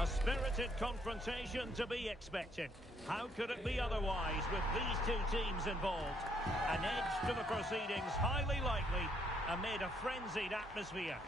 A spirited confrontation to be expected. How could it be otherwise with these two teams involved? An edge to the proceedings, highly likely, amid a frenzied atmosphere.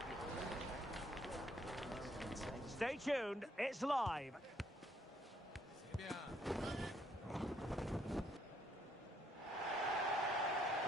Stay tuned, it's live.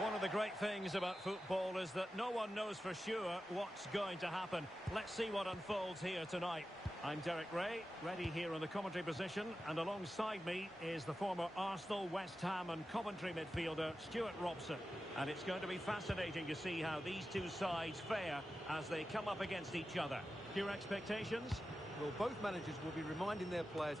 One of the great things about football is that no one knows for sure what's going to happen. Let's see what unfolds here tonight. I'm Derek Ray, ready here in the commentary position, and alongside me is the former Arsenal, West Ham and Coventry midfielder Stuart Robson. And it's going to be fascinating to see how these two sides fare as they come up against each other. Your expectations? Well, both managers will be reminding their players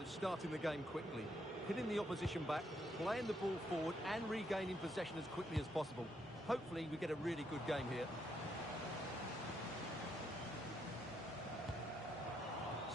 of starting the game quickly, hitting the opposition back, playing the ball forward and regaining possession as quickly as possible. Hopefully we get a really good game here.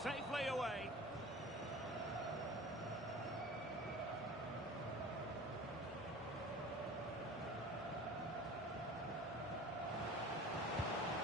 Safely away.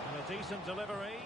And a decent delivery.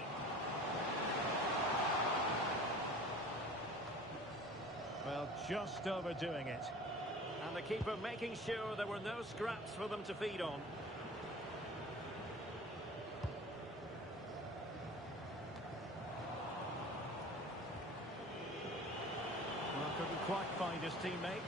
Well, just overdoing it. And the keeper making sure there were no scraps for them to feed on. Well, couldn't quite find his teammate.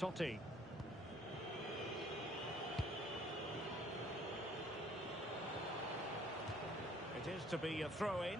Totti. It is to be a throw-in.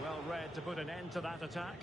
Well read to put an end to that attack.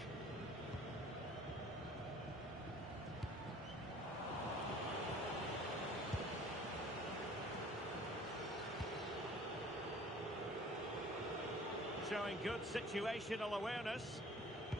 Showing good situational awareness.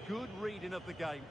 Good reading of the game.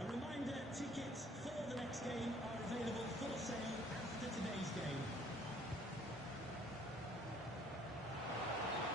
A reminder, tickets for the next game are available for sale after today's game.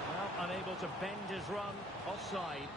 Well, unable to bend his run, offside.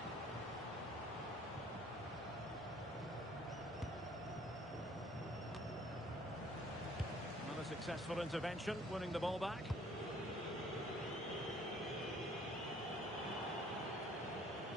Not a successful intervention, winning the ball back.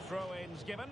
Throw-ins given.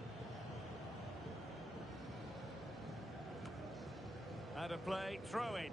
Out of play, throw-in.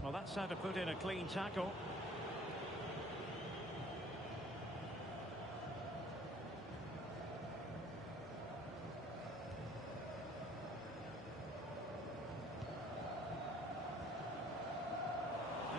Well, that's how to put in a clean tackle.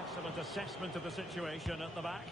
Excellent assessment of the situation at the back.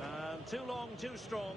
And too long, too strong.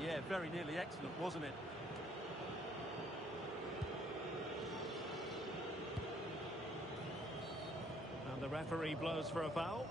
Yeah, very nearly excellent, wasn't it? And the referee blows for a foul.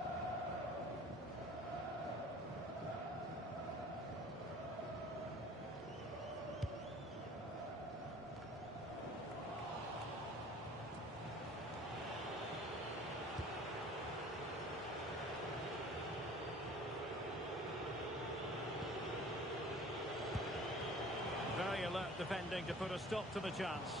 Very alert defending to put a stop to the chance.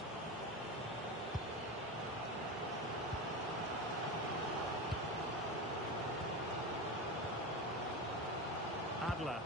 Adler.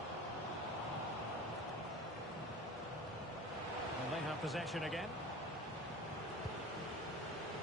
And they have possession again.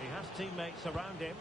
He has teammates around him.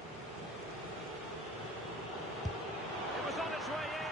It was on its way in.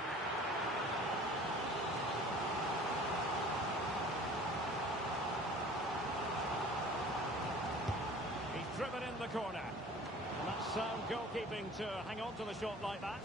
Driven in the corner. And that's sound goalkeeping to hang on to the shot like that.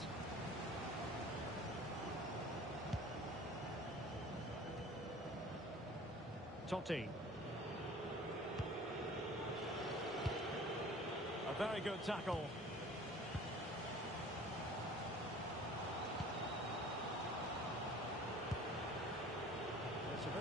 Totti. A very good tackle.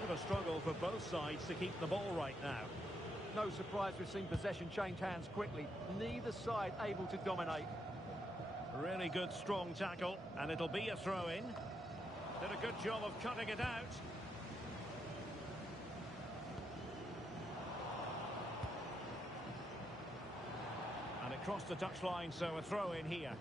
Bit of a struggle for both sides to keep the ball right now. No surprise we've seen possession change hands quickly. Neither side able to dominate. Really good, strong tackle, and it'll be a throw-in. Did a good job of cutting it out. And it crossed the touchline, so a throw-in here.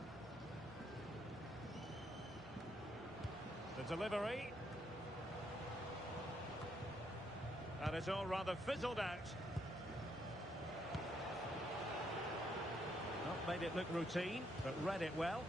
The delivery. And it's all rather fizzled out. Not made it look routine, but read it well.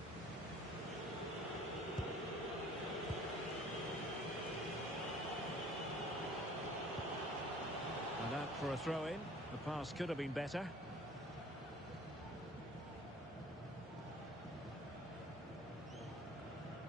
And out for a throw-in. The pass could have been better.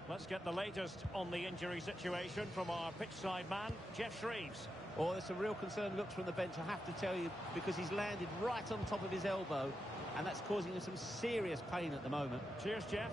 Let's get the latest on the injury situation from our pitchside man, Jeff Shreves. Oh, there's some real concerned looks from the bench, I have to tell you, because he's landed right on top of his elbow, and that's causing him some serious pain at the moment. Cheers, Jeff.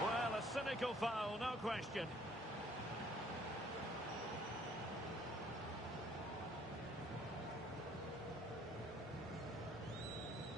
Well, a cynical foul, no question.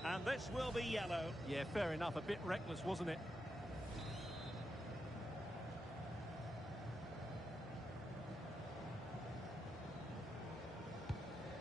And this will be yellow. Yeah, fair enough. A bit reckless, wasn't it?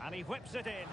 And he whips it in.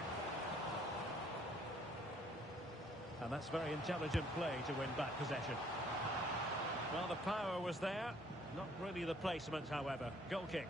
And that's very intelligent play to win back possession. Well, the power was there. Not really the placement, however. Goal kick.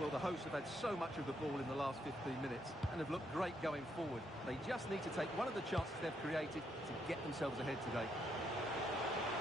Well, the hosts have had so much of the ball in the last 15 minutes and have looked great going forward. They just need to take one of the chances they've created to get themselves ahead today.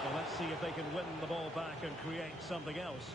Well, let's see if they can win the ball back and create something else.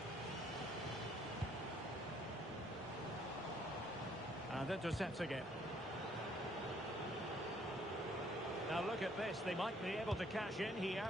And intercepting it. Now look at this, they might be able to cash in here.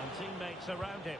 And teammates around him.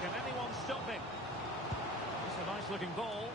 Can anyone stop him? It's a nice looking ball.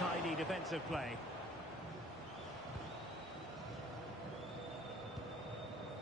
Tidy defensive play.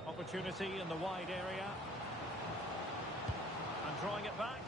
Opportunity in the wide area. And drawing it back.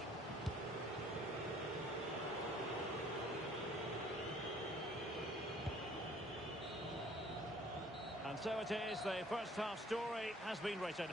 And so it is, the first half story has been written.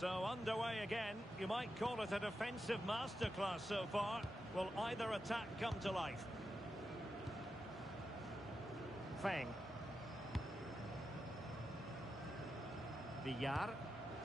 So underway again. You might call it a defensive masterclass so far. Will either attack come to life? Feng. Villar.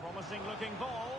Promising looking ball.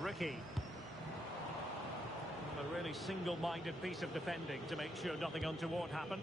Ricky. A really single-minded piece of defending to make sure nothing untoward happened.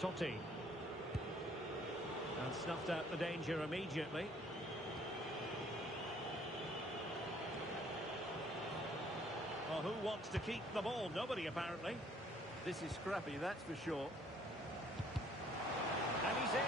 Totti. And snuffed out the danger immediately. Well, who wants to keep the ball? Nobody, apparently. This is scrappy, that's for sure. And he's in.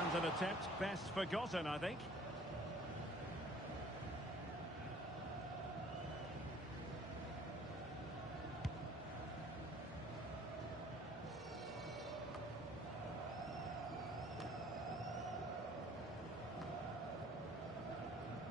And an attempt best forgotten, I think.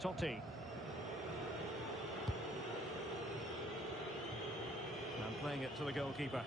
Totti. And playing it to the goalkeeper.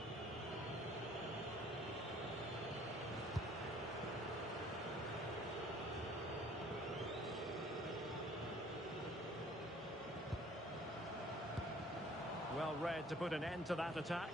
Well read to put an end to that attack.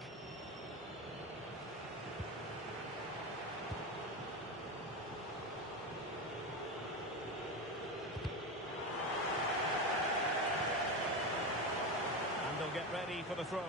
And they'll get ready for the throw-in.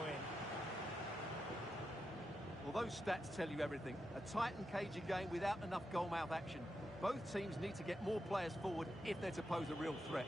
Well, those stats tell you everything. A tight and cagey game without enough goal-mouth action. Both teams need to get more players forward if they're to pose a real threat.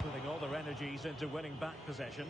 Putting all their energies into winning back possession.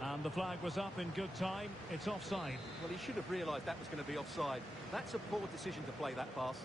And the flag was up in good time. It's offside. Well, he should have realised that was going to be offside. That's a poor decision to play that pass.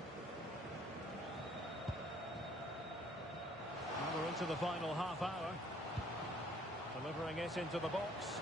Now we're into the final half hour. Delivering it into the box.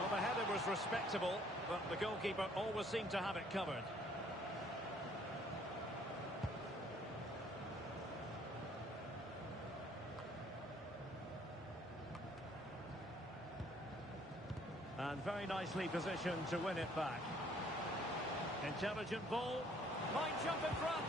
Well, the header was respectable, but the goalkeeper always seemed to have it covered. And very nicely positioned to win it back. Intelligent ball. Might jump in front.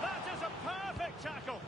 That is a perfect tackle.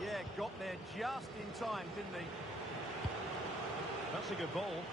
Yeah, got there just in time, didn't he? That's a good ball.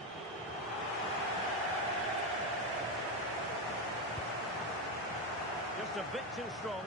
Just a bit too strong.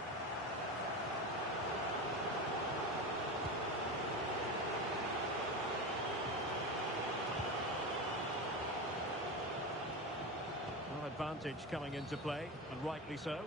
Advantage coming into play, and rightly so.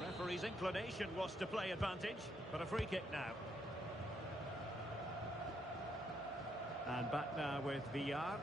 Referee's inclination was to play advantage, but a free kick now. And back now with VR.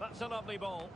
That's a lovely ball.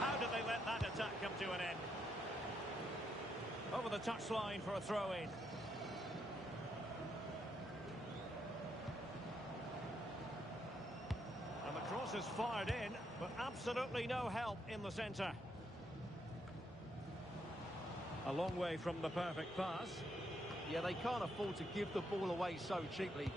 How did they let that attack come to an end? Over the touchline for a throw-in. And the cross is fired in, but absolutely no help in the centre. A long way from the perfect pass. Yeah, they can't afford to give the ball away so cheaply.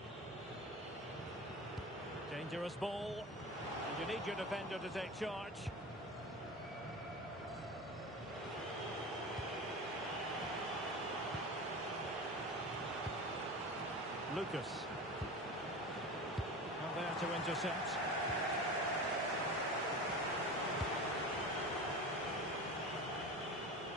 Dangerous ball. And you need your defender to take charge. Lucas. Not there to intercept.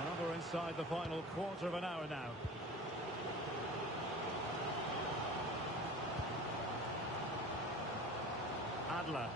Well, we're inside the final quarter of an hour now. Adler.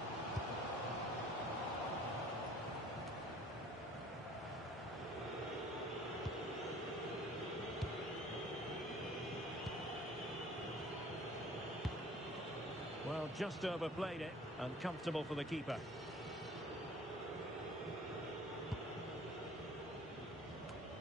Well, just overplayed it, and comfortable for the keeper.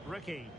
Ricky.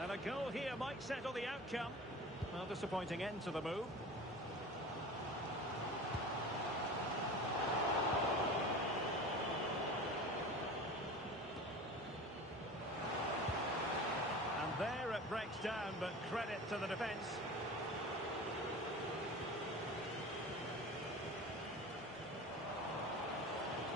And a goal here might settle the outcome. Well, disappointing end to the move. There it breaks down, but credit to the defence.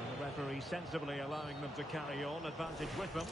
And the referee sensibly allowing them to carry on, advantage with them.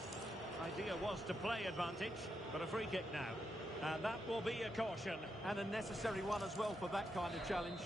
Idea was to play advantage, but a free kick now. And that will be a caution. And a necessary one as well for that kind of challenge.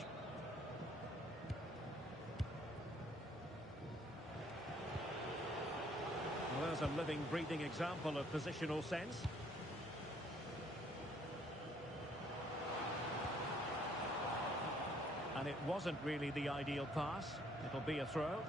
Well, there's a living, breathing example of positional sense. And it wasn't really the ideal pass. It'll be a throw.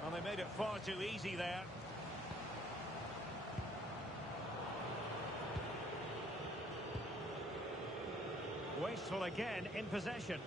Well, they made it far too easy there. Wasteful again in possession.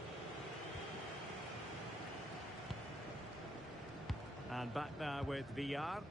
And back now with VR.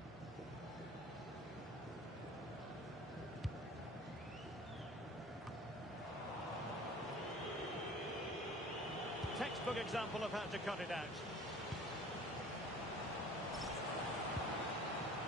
Textbook example of how to cut it out.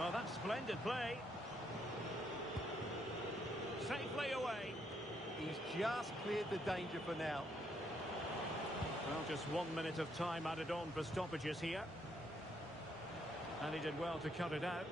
Oh, that's splendid play. Safely away. He's just cleared the danger for now. Well, just 1 minute of time added on for stoppages here. And he did well to cut it out.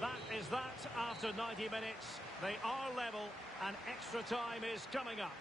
That is that after 90 minutes. They are level and extra time is coming up.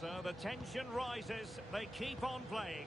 So the tension rises. They keep on playing.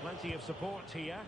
Plenty of support here.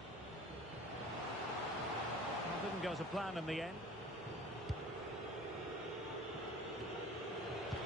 Well, didn't go to plan in the end.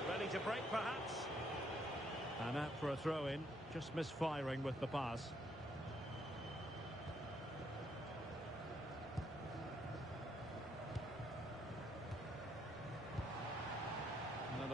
Ready to break, perhaps. And out for a throw-in. Just misfiring with the pass.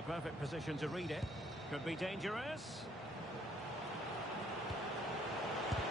Perfect position to read it. Could be dangerous.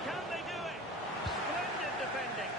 Can they do it? Splendid defending.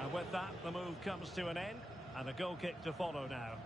And with that, the move comes to an end. And a goal kick to follow now.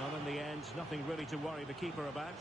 Well, in the end, nothing really to worry the keeper about.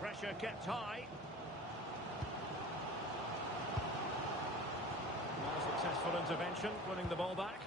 Pressure kept high. Well, successful intervention, winning the ball back.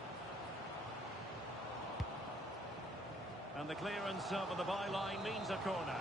And the clearance over the byline means a corner.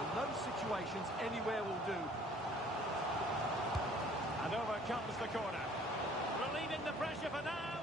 In those situations, anywhere will do. And over comes the corner. Relieving the pressure for now.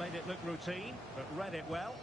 Made it look routine, but read it well.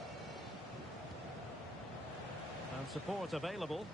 And support available.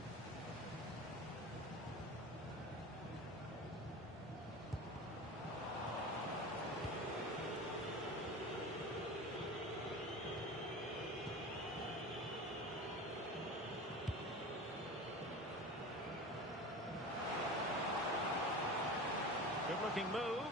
Good looking move.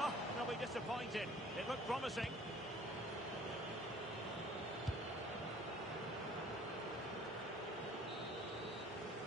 Oh, they'll be disappointed. It looked promising.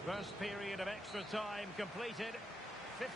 First period of extra time completed.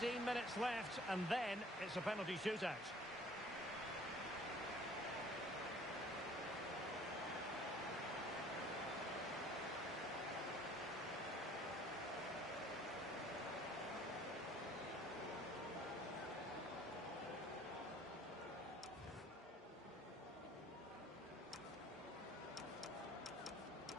15 minutes left, and then it's a penalty shootout.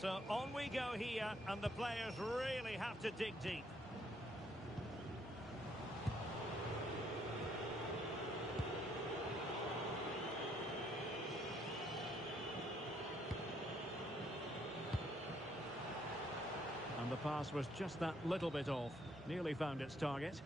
So on we go here, and the players really have to dig deep. And the pass was just that little bit off. Nearly found its target.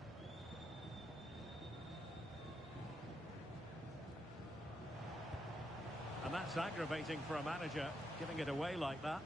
And that's aggravating for a manager, giving it away like that.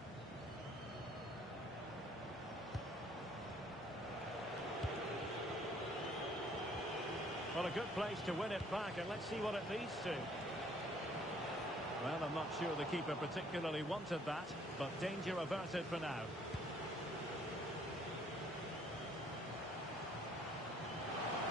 Well, a good place to win it back, and let's see what it leads to. Well, I'm not sure the keeper particularly wanted that, but danger averted for now.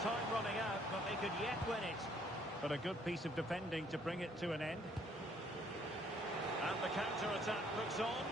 Time running out, but they could yet win it. But a good piece of defending to bring it to an end. And the counter-attack looks on.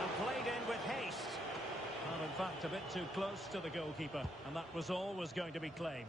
And played in with haste. Well, in fact, a bit too close to the goalkeeper. And that was always going to be claimed.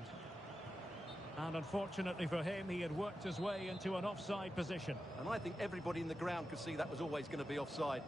And unfortunately for him, he had worked his way into an offside position. And I think everybody in the ground could see that was always going to be offside.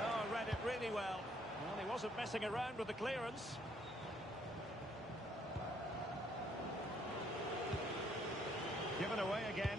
Oh, read it really well. Well, he wasn't messing around with the clearance. Given away again.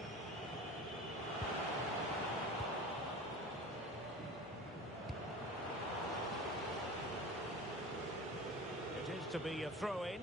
It is to be a throw-in.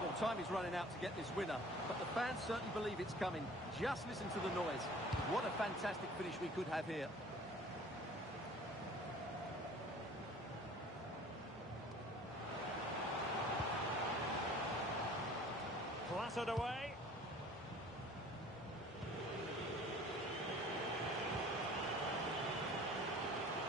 Well, time is running out to get this winner, but the fans certainly believe it's coming. Just listen to the noise. What a fantastic finish we could have here. Clattered away.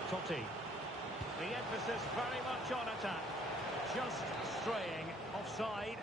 Totti. The emphasis very much on attack. Just straying offside.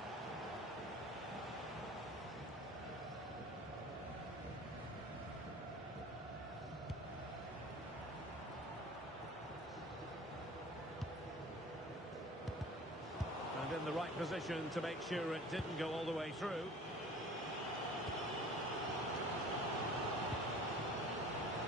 And in the right position to make sure it didn't go all the way through.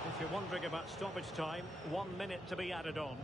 If you're wondering about stoppage time, 1 minute to be added on.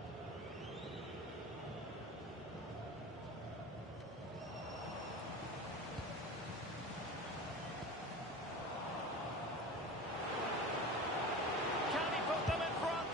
Can he put them in front?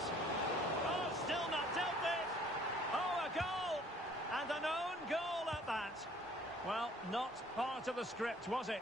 Oh, still not dealt with. Oh, a goal! And an own goal at that. Well, not part of the script, was it?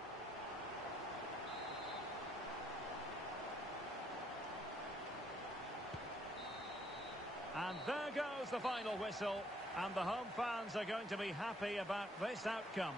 And there goes the final whistle. And the home fans are going to be happy about this outcome.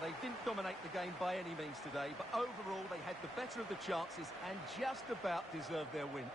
They didn't dominate the game by any means today, but overall they had the better of the chances and just about deserved their win.